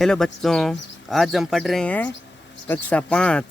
Hello बच्चों, आज हम पढ़ रहे हैं कक्षा 5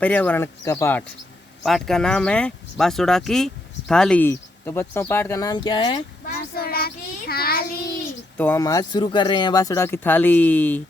पर्यावरण का पाठ का नाम है बांसुड़ा की थाली। तो बच्चों, पाठ का नाम क्या है? बांसुड़ा की थाली। तो हम आज शुरू कर रहे हैं बांसुड़ा की थाली।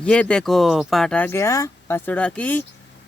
ये देखो, पाठ आ गया बांसुड़ा की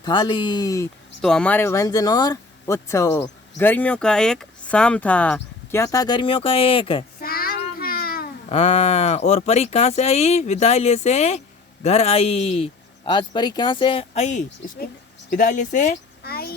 थाली। तो हमारे व्यंजन और उत्सव। गर्मियों का एक शाम था। क्या था? गर्मियों का एक शाम था। हाँ। और परी कहाँ से आई? विद्यालय से घर आई। आज परी कहाँ से आई? इसके विद्यालय से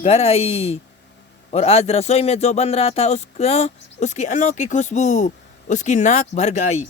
घर आई। और आज रसोई में जो बन रहा था उसकी अनोखी खुशबू उसकी नाक भर गई।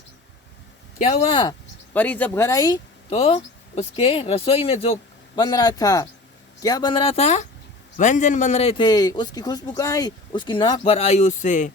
क्या हुआ? परी जब घर आई तो उसके रसोई में जो बन रहा था, क्या बन रहा था? व्यंजन बन रहे थे। उसकी खुशबू कहाँ आई? उसकी नाक भर आई उससे।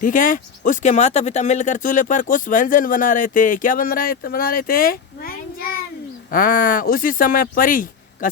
ठीक है। उसके माता पिता मिलकर चूल्हे पर कुछ व्यंजन बना रहे थे। क्या बना रहे थे? व्यंजन। हाँ। उसी समय परी का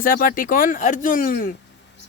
सहपाठी कौन? अर्जुन।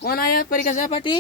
कौन आया? परी का सहपाठी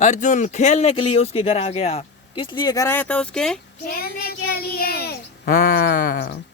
अर्जुन खेलने के लिए उसके घर आ गया। किस लिए घर आया था? उसके खेलने के लिए। हाँ।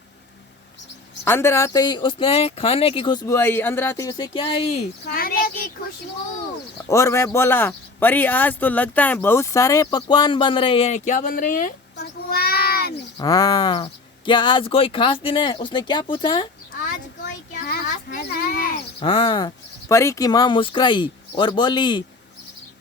अंदर आते ही उसने खाने की खुशबू आई। अंदर आते ही उसे क्या आई? खाने की खुशबू। और वह बोला, परी आज तो लगता है बहुत सारे पकवान बन रहे हैं। क्या बन रहे हैं? पकवान। हाँ। क्या आज कोई खास दिन है? उसने क्या पूछा? आज कोई क्या खास दिन है? हाँ। परी की माँ मुस्कुराई और बोली,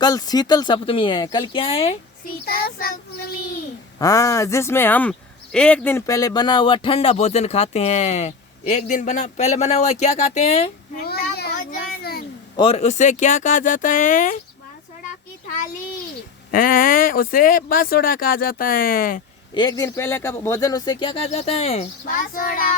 कल शीतल सप्तमी है। कल क्या है? शीतल सप्तमी। हाँ, जिसमें हम एक दिन पहले बना हुआ ठंडा भोजन खाते हैं। एक दिन पहले बना हुआ क्या खाते हैं? ठंडा भोजन। और उसे क्या कहा जाता है? बांसुड़ा की थाली। उसे बांसुड़ा कहा जाता है। एक दिन पहले का भोजन उसे क्या कहा जाता है? बांसुड़ा।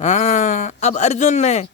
हाँ। अब अर्जुन ने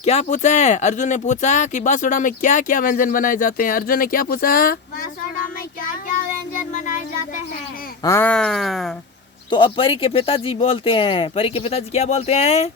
क्या पूछा है? अर्जुन ने पूछा कि बांसुड़ा में क्या क्या व्यंजन बनाए जाते हैं। अर्जुन ने क्या पूछा? बांसुड़ा में क्या क्या व्यंजन बनाए जाते हैं? हाँ। तो अब परी के पिताजी बोलते हैं। परी के पिताजी क्या बोलते हैं?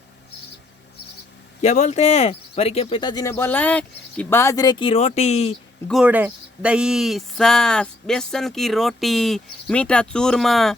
परी के पिताजी ने बोला कि बाजरे की रोटी, गुड़, दही, छाछ, बेसन की रोटी, मीठा चूरमा,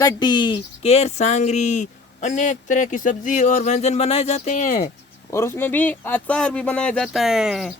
कड्डी, केर सांगरी, अनेक तरह की सब्जी और व्यंजन बनाए जाते हैं। और उसमें भी अचार भी बनाया जाता है।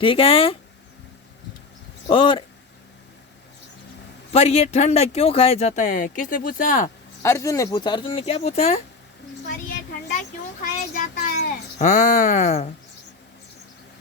ठीक है। और पर ये ठंडा क्यों खाया जाता है? किसने पूछा? अर्जुन ने पूछा। अर्जुन ने क्या पूछा? पर ये ठंडा क्यों खाया जाता है? हाँ।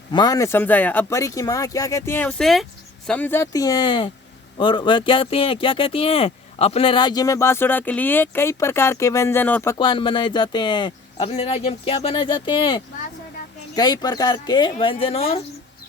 माँ ने समझाया। अब परी की माँ क्या कहती हैं? उसे समझाती हैं। और वह क्या कहती हैं? अपने राज्य में बांसुड़ा के लिए कई प्रकार के व्यंजन और पकवान बनाए जाते हैं। अपने राज्य में क्या बनाए जाते हैं? बांसुड़ा के लिए कई प्रकार के व्यंजन और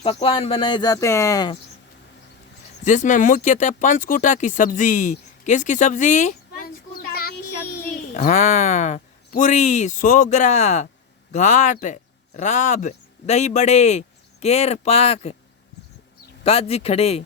पकवान बनाए जाते हैं, जिसमें मुख्यतः पंचकूटा की सब्जी। किसकी सब्जी? पंचकूटा की सब्जी। हाँ। पूरी, सोगरा, घाट, राब, दही बड़े, केर पाक, काजी खड़े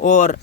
और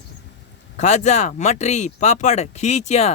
खाजा, मटरी, पापड़, खींचिया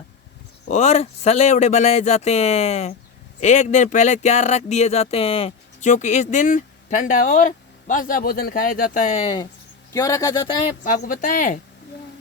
और सलेवड़े बनाए जाते हैं। एक दिन पहले तैयार रख दिए जाते हैं, क्योंकि इस दिन ठंडा और बासा भोजन खाया जाता है। क्यों रखा जाता है? आपको पता है?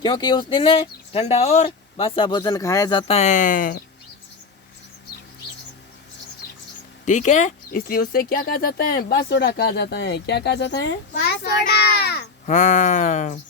क्योंकि उस दिन ठंडा और बासा भोजन खाया जाता है। ठीक है। इसलिए उससे क्या कहा जाता है? बांसुड़ा कहा जाता है। क्या कहा जाता है? बांसुड़ा। हाँ।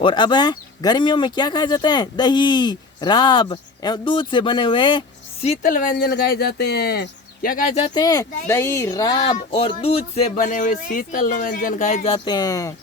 और अब है गर्मियों में क्या खाया जाता है? दही, राब एवं दूध से बने हुए शीतल व्यंजन खाए जाते हैं। क्या खाए जाते हैं? दही, राब और दूध से बने हुए शीतल व्यंजन खाए जाते हैं।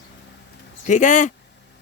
ठीक है।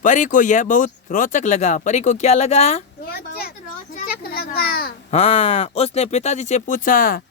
परी को यह बहुत रोचक लगा। परी को क्या लगा? रोचक लगा। हाँ। उसने पिताजी से पूछा,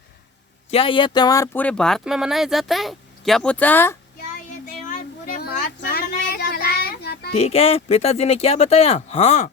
क्या यह त्योहार पूरे भारत में मनाया जाता है? क्या पूछा? क्या ये त्योहार पूरे भारत में मनाया जाता है? ठीक है। पिताजी ने क्या बताया? हाँ,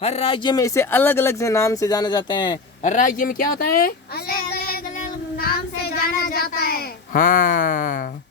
हर राज्य में इसे अलग अलग से नाम से जाना जाता है। हर राज्य में क्या होता है? अलग अलग नाम से जाना जाता है। हाँ।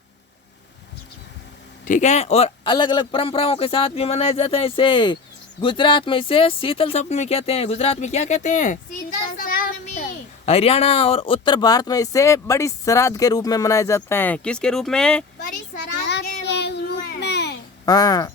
ठीक है। और अलग अलग परंपराओं के साथ भी मनाया जाता है इसे। गुजरात में इसे शीतल सप्तमी कहते हैं। गुजरात में क्या कहते हैं? शीतल सप्तमी। हरियाणा और उत्तर भारत में इसे बड़ी श्राद्ध के रूप में मनाया जाता है। किसके रूप में? बड़ी श्राद्ध के रूप में। हाँ,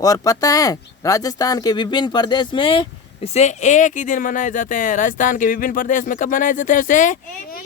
और पता है राजस्थान के विभिन्न प्रदेश में इसे एक ही दिन मनाए जाते हैं। राजस्थान के विभिन्न प्रदेश में कब मनाए जाते हैं इसे?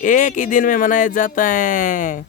एक ही दिन में मनाया जाता है।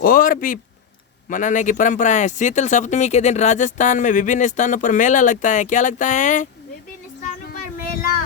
और भी मनाने की परंपरा है। शीतल सप्तमी के दिन राजस्थान में विभिन्न स्थानों पर मेला लगता है। क्या लगता है? विभिन्न स्थानों पर मेला।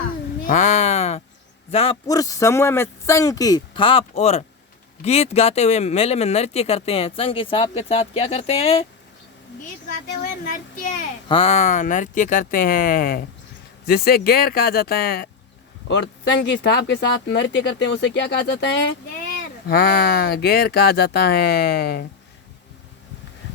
हाँ, जहाँ पुरुष समूह में संघ की थाप और गीत गाते हुए मेले में नृत्य करते हैं। संघ की थाप के साथ क्या करते हैं? गीत गाते हुए नृत्य। हाँ, नृत्य करते हैं, जिसे गैर कहा जाता है। और संघ की थाप के साथ नृत्य करते हैं, उसे क्या कहा जाता है? गैर। हाँ, गैर कहा जाता है।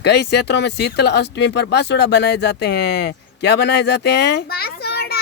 कई क्षेत्रों में शीतल अष्टमी पर बांसुड़ा बनाए जाते हैं। क्या बनाए जाते हैं? बांसुड़ा।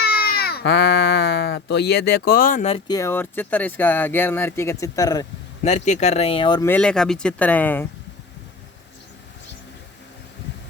हाँ, तो ये देखो नृत्य और चित्र, इसका गैर नृत्य का चित्र नृत्य कर रहे हैं और मेले का भी चित्र है।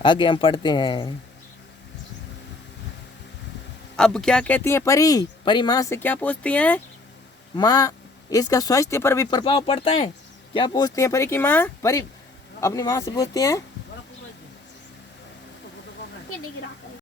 आगे हम पढ़ते हैं। अब क्या कहती है परी? परी माँ से क्या पूछती है? माँ, इसका स्वास्थ्य पर भी प्रभाव पड़ता है? क्या पूछती है परी की माँ? परी अपनी माँ से पूछती है।